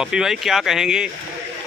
पप्पी भाई क्या कहेंगे,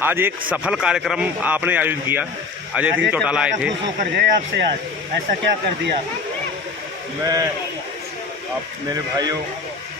आज एक सफल कार्यक्रम आपने आयोजित किया, अजय सिंह चौटाला आए थे। खुश होकर गए आपसे, आज ऐसा क्या कर दिया? आप मेरे भाइयों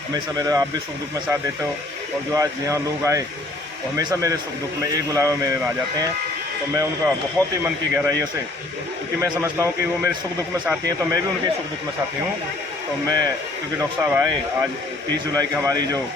हमेशा मेरे आप भी सुख दुख में साथ देते हो, और जो आज यहाँ लोग आए वो हमेशा मेरे सुख दुख में एक बुलावे मेरे में आ जाते हैं, तो मैं उनका बहुत ही मन की गहराइयों से, क्योंकि मैं समझता हूँ कि वो मेरे सुख दुख में साथी हैं तो मैं भी उनके सुख दुख में साथी हूँ। तो मैं, क्योंकि डॉक्टर साहब आए आज 30 जुलाई की हमारी जो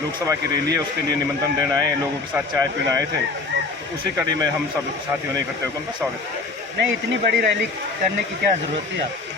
लोकसभा की रैली है उसके लिए निमंत्रण देने आए, लोगों के साथ चाय पीने आए थे, तो उसी कड़ी में हम सब साथियों ने इकट्ठे होकर उनका स्वागत किया। नहीं, इतनी बड़ी रैली करने की क्या जरूरत थी आपको?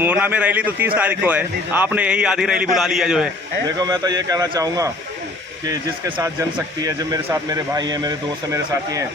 मोना में रैली तो 30 तारीख को है, आपने यही आधी रैली बुला लिया जो है। देखो, मैं तो ये कहना चाहूँगा कि जिसके साथ जनशक्ति है, जब मेरे साथ मेरे भाई हैं, मेरे दोस्त हैं, मेरे साथी हैं,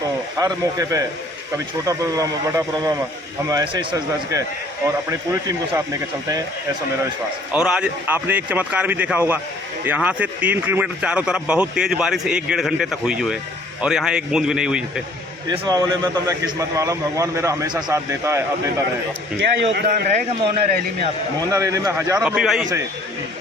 तो हर मौके पे कभी छोटा प्रोग्राम बड़ा प्रोग्राम हम ऐसे ही सज धज के और अपनी पूरी टीम को साथ लेकर चलते हैं, ऐसा मेरा विश्वास है। और आज आपने एक चमत्कार भी देखा होगा, यहाँ से 3 किलोमीटर चारों तरफ बहुत तेज बारिश 1-1.5 घंटे तक हुई जो है, और यहाँ एक बूंद भी नहीं हुई है। इस मामले में तो मैं किस्मत वाला हूँ, भगवान मेरा हमेशा साथ देता है, अब देता रहेगा। क्या योगदान रहेगा मोहना रैली में आपका? मोहना रैली में हजारों लोगों से,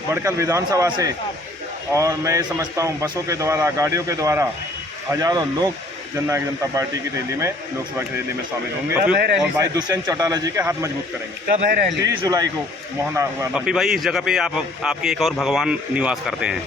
बड़कल विधानसभा से, और मैं ये समझता हूँ बसों के द्वारा, गाड़ियों के द्वारा हजारों लोग जननायक जनता पार्टी की रैली में, लोकसभा की रैली में शामिल होंगे और भाई दुष्यंत चौटाला जी के हाथ मजबूत करेंगे। कब है रैली? 30 जुलाई को मोहना। पप्पी भाई, इस जगह पे आपके एक और भगवान निवास करते हैं,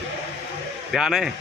ध्यान है?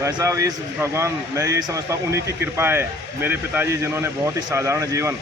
भाई साहब, इस भगवान, मैं यही समझता हूँ उन्हीं की कृपा है। मेरे पिताजी जिन्होंने बहुत ही साधारण जीवन,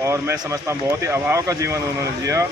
और मैं समझता हूँ बहुत ही अभाव का जीवन उन्होंने जिया,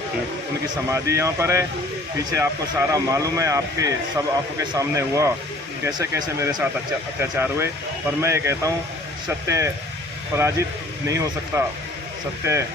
उनकी समाधि यहाँ पर है। पीछे आपको सारा मालूम है, आपके सब आंखों के सामने हुआ कैसे कैसे मेरे साथ अत्याचार हुए। पर मैं ये कहता हूँ, सत्य पराजित नहीं हो सकता, सत्य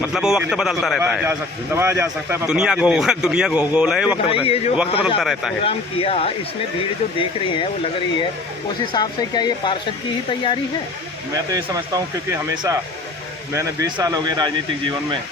मतलब वो वक्त बदलता रहता है, दबाया जा सकता है। दुनिया गोल है, वक्त बदलता रहता है। प्रोग्राम किया, इसमें भीड़ जो देख रही है वो लग रही है, उस हिसाब से क्या ये पार्षद की ही तैयारी है? मैं तो ये समझता हूँ, क्योंकि हमेशा मैंने 20 साल हो गए राजनीतिक जीवन में,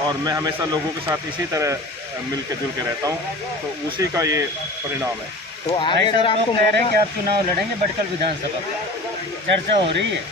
और मैं हमेशा लोगों के साथ इसी तरह मिल के जुल के रहता हूँ, तो उसी का ये परिणाम है। तो आगे अगर आपको कह रहे हैं कि आप चुनाव लड़ेंगे बड़कल विधानसभा, चर्चा हो रही है।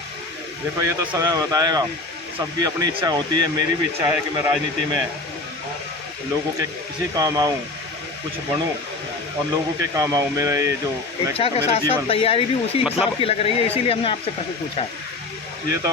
देखो, ये तो समय बताएगा, सबकी अपनी इच्छा होती है। मेरी भी इच्छा है कि मैं राजनीति में लोगों के किसी काम आऊँ, कुछ बनूँ और लोगों के काम आऊँ। मेरा ये जो इच्छा के साथ साथ तैयारी भी उसी हिसाब की लग रही है, इसीलिए हमने आपसे प्रश्न पूछा। ये तो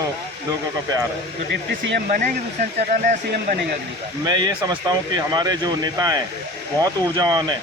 लोगों का प्यार है। तो डिप्टी सीएम बनेंगे दुष्यंत चौटाला या सीएम बनेगा अगली बार? मैं ये समझता हूँ कि हमारे जो नेता हैं बहुत ऊर्जावान हैं,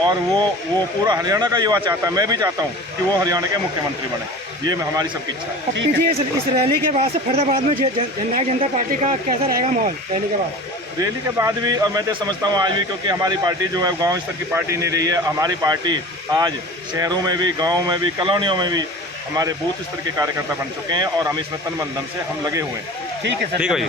और वो पूरा हरियाणा का युवा चाहता है, मैं भी चाहता हूँ कि वो हरियाणा के मुख्यमंत्री बने, ये हमारी सबकी इच्छा है। ठीक है। इस रैली के बाद से फरीदाबाद में जननायक जनता पार्टी का कैसा रहेगा माहौल रैली के बाद? रैली के बाद भी, और मैं तो समझता हूँ आज भी, क्योंकि हमारी पार्टी जो है गांव स्तर की पार्टी नहीं रही है, हमारी पार्टी आज शहरों में भी, गाँव में भी, कॉलोनियों में भी हमारे बूथ स्तर के कार्यकर्ता बन चुके हैं, और हम इसमें तन मन धन से हम लगे हुए हैं। ठीक है सर, ठीक है जी,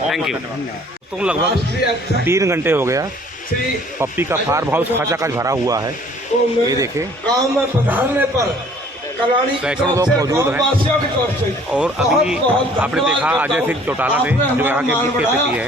थैंक यू। तुम लगभग 3 घंटे हो गया, पप्पी का फार्म हाउस खचाखच भरा हुआ है, ये देखें, गांव में पधारने पर सैकड़ों लोग मौजूद हैं। और अभी आपने देखा अजय सिंह चौटाला ने, जो यहाँ के मुख्य अतिथि है,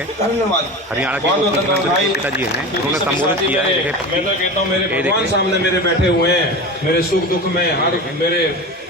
हरियाणा के मुख्यमंत्री पिताजी हैं, उन्होंने संबोधित किया है। मैं तो कहता हूँ मेरे भगवान सामने मेरे बैठे हुए हैं, मेरे सुख दुख में, हर मेरे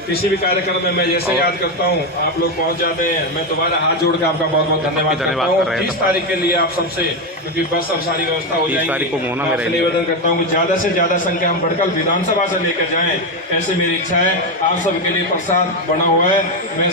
किसी भी कार्यक्रम में मैं जैसे याद करता हूँ आप लोग पहुँच जाते हैं। मैं तुम्हारा हाथ जोड़ के आपका बहुत बहुत धन्यवाद करता हूँ। 30 तारीख के लिए आप सबसे, क्योंकि बस अब सारी व्यवस्था हो जाएगी, 30 तारीख को मोहना में निवेदन करता हूँ कि ज्यादा से ज्यादा संख्या हम बड़कल विधानसभा से लेकर जाएं, ऐसे मेरी इच्छा है। आप सबके लिए प्रसाद बना हुआ है। मैं